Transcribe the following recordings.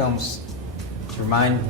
films to remind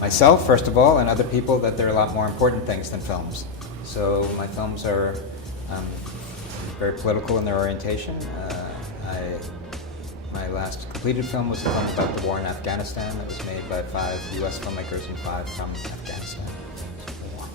myself, first of all, and other people that there are a lot more important things than films. So my films are very political in their orientation. My last completed film was a film about the war in Afghanistan that was made by 5 U.S. filmmakers and 5 from Afghanistan.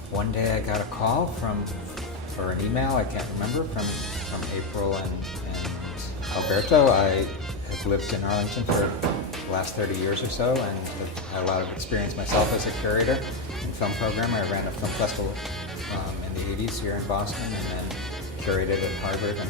One day I got a call or an email, I can't remember, from April and Alberto. I have lived in Arlington for the last 30 years or so, and have had a lot of experience myself as a curator and film programmer. I ran a film festival in the 80s here in Boston, and then curated at Harvard, and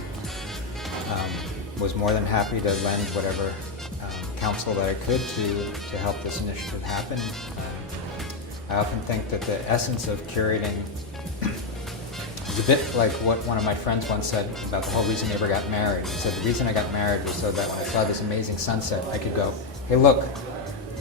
was more than happy to lend whatever counsel that I could to help this initiative happen. I often think that the essence of curating is a bit like what one of my friends once said about the whole reason he ever got married. He said, the reason I got married was so that when I saw this amazing sunset, I could go, hey, look.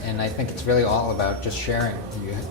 And I think it's really all about just sharing.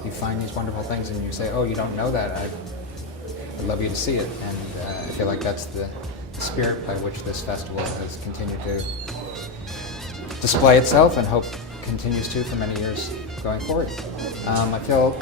You find these wonderful things and you say, oh, you don't know that. I'd love you to see it. And I feel like that's the spirit by which this festival has continued to display itself, and hope continues to for many years going forward. I feel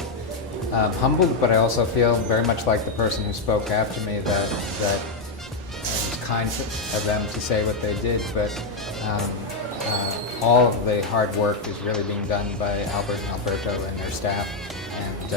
humbled, but I also feel very much like the person who spoke after me, that it was kind of them to say what they did, but all of the hard work is really being done by Albert and Alberto and their staff, and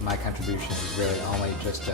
my contribution is really only just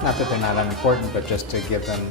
not that they're not unimportant, but just to give them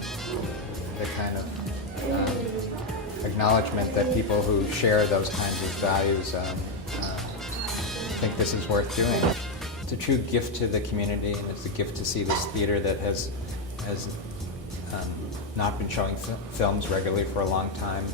the kind of acknowledgement that people who share those kinds of values think this is worth doing. It's a true gift to the community, and it's a gift to see this theater that has not been showing films regularly for a long time,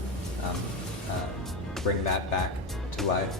bring that back to life.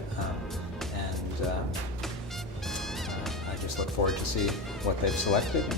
I just look forward to see what they've selected, and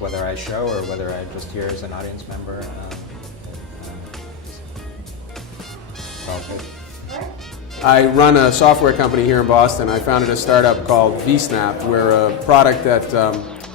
whether I show or whether I just hear as an audience member. It's all good. I run a software company here in Boston. I founded a startup called vSnap. We're a product that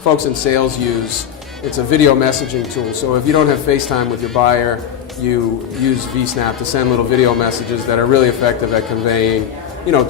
folks in sales use. It's a video messaging tool. So if you don't have FaceTime with your buyer, you use vSnap to send little video messages that are really effective at conveying,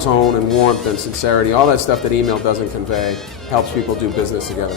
tone and warmth and sincerity. All that stuff that email doesn't convey helps people do business together.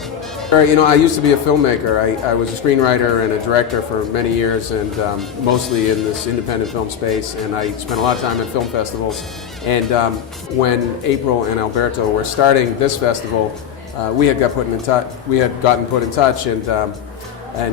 I used to be a filmmaker. I was a screenwriter and a director for many years, and mostly in this independent film space, and I spent a lot of time at film festivals. And when April and Alberto were starting this festival, we had gotten put in touch, and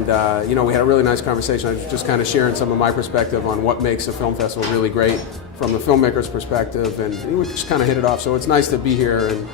we had a really nice conversation. I was just kind of sharing some of my perspective on what makes a film festival really great from the filmmaker's perspective, and we just kind of hit it off. So it's nice to be here and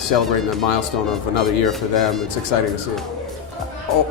celebrating the milestone of another year for them. It's exciting to see it.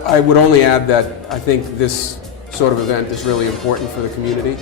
I would only add that I think this sort of event is really important for the community,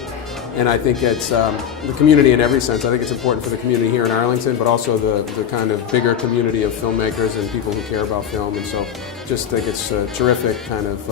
and I think it's the community in every sense. I think it's important for the community here in Arlington, but also the kind of bigger community of filmmakers and people who care about film. And so just think it's a terrific kind of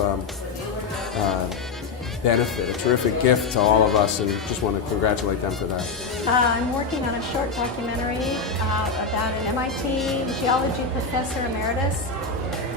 benefit, a terrific gift to all of us, and just want to congratulate them for that. I'm working on a short documentary about an MIT geology professor emeritus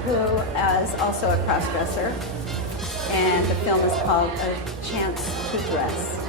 who is also a cross-dresser, and the film is called A Chance to Dress.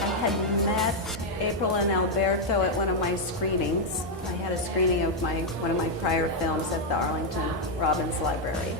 I had met April and Alberto at one of my screenings. I had a screening of one of my prior films at the Arlington Robbins Library,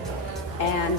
and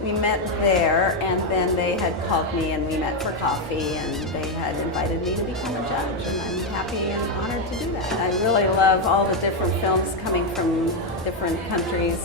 we met there, and then they had called me and we met for coffee, and they had invited me to become a judge, and I'm happy and honored to do that. I really love all the different films coming from different countries,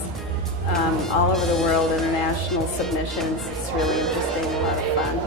all over the world, international submissions. It's really interesting, a lot of fun.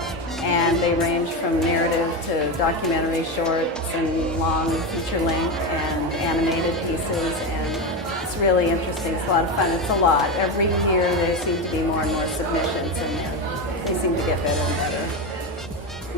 And they range from narrative to documentary shorts and long feature length and animated pieces, and it's really interesting. It's a lot of fun. It's a lot. Every year there seem to be more and more submissions, and they seem to get better and better.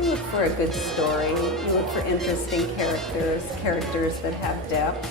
You look for a good story. You look for interesting characters that have depth.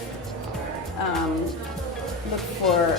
Look for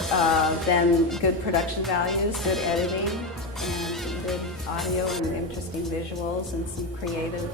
then good production values, good editing, and good audio and interesting visuals, and some creative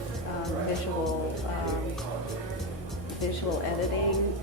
visual editing.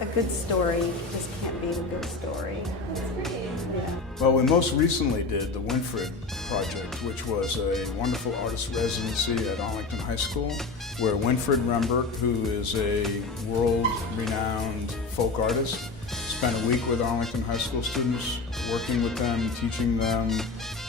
a good story just can't beat a good story. That's great. Yeah. Well, we most recently did the Winfred Project, which was a wonderful artist residency at Arlington High School, where Winfred Rembert, who is a world-renowned folk artist, spent a week with Arlington High School students, working with them, teaching them,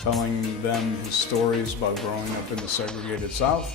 telling them his stories about growing up in the segregated South.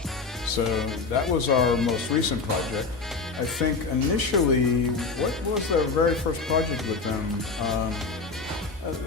So that was our most recent project. I think initially, what was the very first project with them?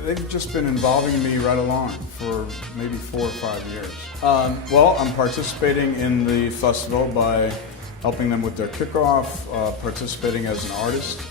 They've just been involving me right along for maybe 4 or 5 years. Well, I'm participating in the festival by helping them with their kickoff, participating as an artist.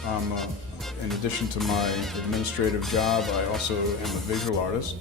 In addition to my administrative job, I also am a visual artist.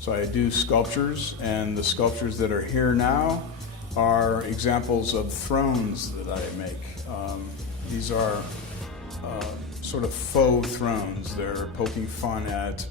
So I do sculptures, and the sculptures that are here now are examples of thrones that I make. These are sort of faux thrones. They're poking fun at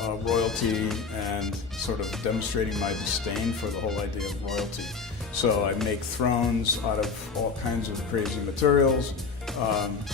royalty and sort of demonstrating my disdain for the whole idea of royalty. So I make thrones out of all kinds of crazy materials.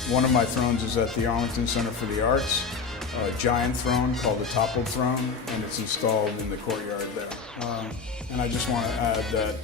One of my thrones is at the Arlington Center for the Arts, a giant throne called the Toppled Throne, and it's installed in the courtyard there. And I just want to add that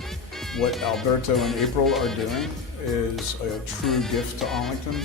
what Alberto and April are doing is a true gift to Arlington,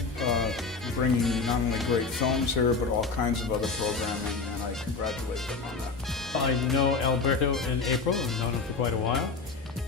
bringing not only great films here, but all kinds of other programming, and I congratulate them on that. I know Alberto and April, I've known them for quite a while,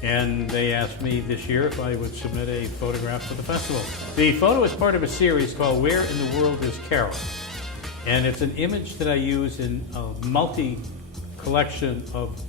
and they asked me this year if I would submit a photograph to the festival. The photo is part of a series called Where in the World is Carol? And it's an image that I use in a multi-collection of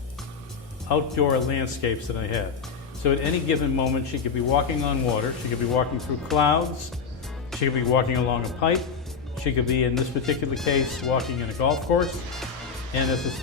outdoor landscapes that I have. So at any given moment, she could be walking on water, she could be walking through clouds, she could be walking along a pipe, she could be, in this particular case, walking in a golf course, and there's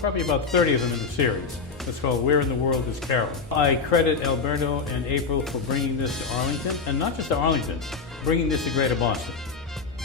probably about 30 of them in the series. It's called Where in the World is Carol? I credit Alberto and April for bringing this to Arlington, and not just to Arlington, bringing this to Greater Boston.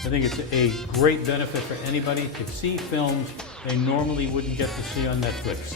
I think it's a great benefit for anybody to see films they normally wouldn't get to see on Netflix.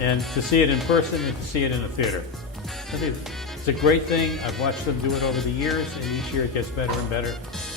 And to see it in person and to see it in a theater. I think it's a great thing. I've watched them do it over the years, and each year it gets better and better.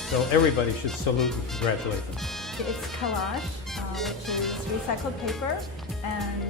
So everybody should salute and congratulate them. It's collage, which is recycled paper, and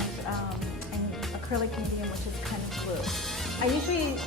acrylic medium, which is kind of glue. I usually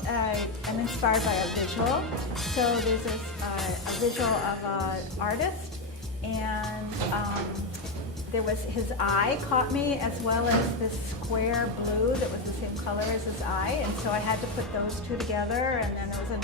am inspired by a visual. So there's a visual of an artist, and there was his eye caught me, as well as this square blue that was the same color as his eye, and so I had to put those two together. And then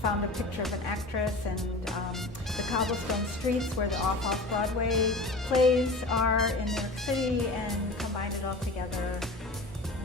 found a picture of an actress and the cobblestone streets where the off-Broadway plays are in New York City, and combined it all together.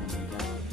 And,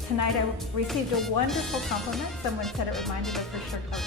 tonight I received a wonderful compliment. Someone said it reminded them of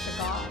Chagall.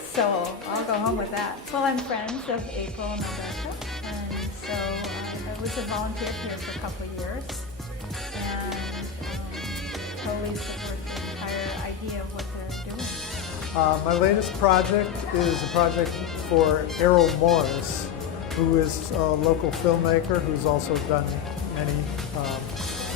So I'll go home with that. Well, I'm friends of April and Alberto, and so I was a volunteer here for a couple of years, and totally supports the entire idea of what they're doing. My latest project is a project for Errol Morris, who is a local filmmaker who's also done many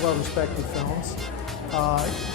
well-respected films.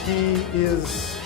He is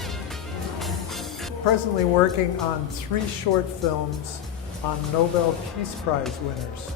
presently working on 3 short films on Nobel Peace Prize winners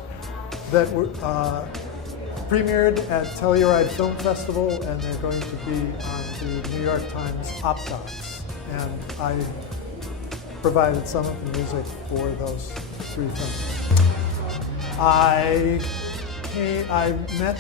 that were premiered at Telluride Film Festival, and they're going to be on the New York Times OpDocs. And I provided some of the music for those 3 films. I met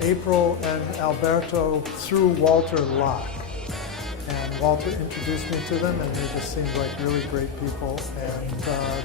April and Alberto through Walter Locke. And Walter introduced me to them, and they just seemed like really great people. And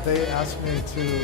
they asked me to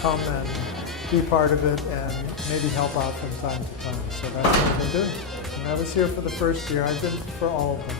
come and be part of it and maybe help out from time to time. So that's what we're doing. And I was here for the first year. I've been for all of them.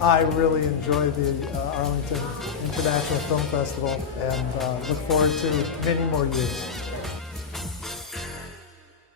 I really enjoy the Arlington International Film Festival, and look forward to many more years.